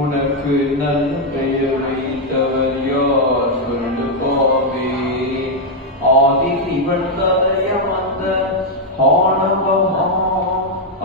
உனக்கு நல்ல பெயர் வைத்தவர் யார் சொல்லு பாவே. ஆதி சிவன் கதையம் அந்த ஆணவமா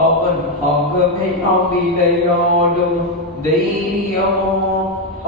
அவன் அகமே அபிலையாடும் தைரியமா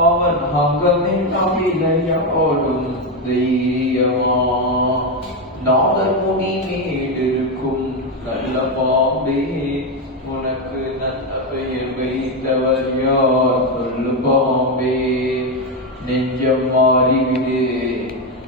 அவன் அகமே அபிலையாடும் தைரியமா. நாதர் முடி மேலிருக்கும் நல்ல பாம்பே உனக்கு நல்ல பெயர் வைத்தவர் யார் சொல்லு பாம்பே. நெஞ்சம் மாறிவிடு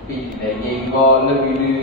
பிள்ளையை வாழவிடு,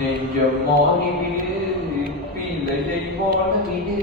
நெஞ்சம் மாறிவிடு பிள்ளையை வாழவிடு,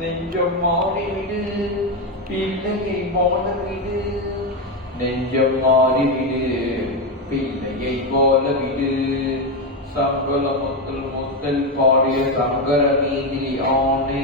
நெஞ்சம் மாறிவிடு பிள்ளையை வாழவிடு, நெஞ்சம் மாறிவிடு பிள்ளையை வாழவிடு. சங்கல முத்தல் பாடிய சங்கர மீதிலி ஆனே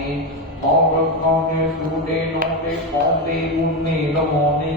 ஆவக்கானே சூடே நானே பாம்பே உண்மையிலமானே.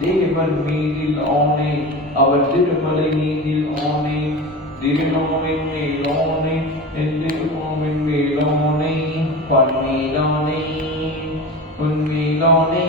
தேவன் மீதில் ஆனே அவர் திருமலை மீதில் ஆனே, திருநாமின் மேலானே என் திருமாவின் மேலானே. பன்மேலானே உன்மேலானே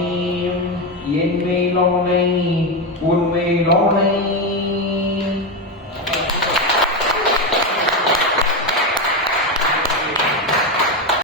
என் மேலானே உன்மேலானே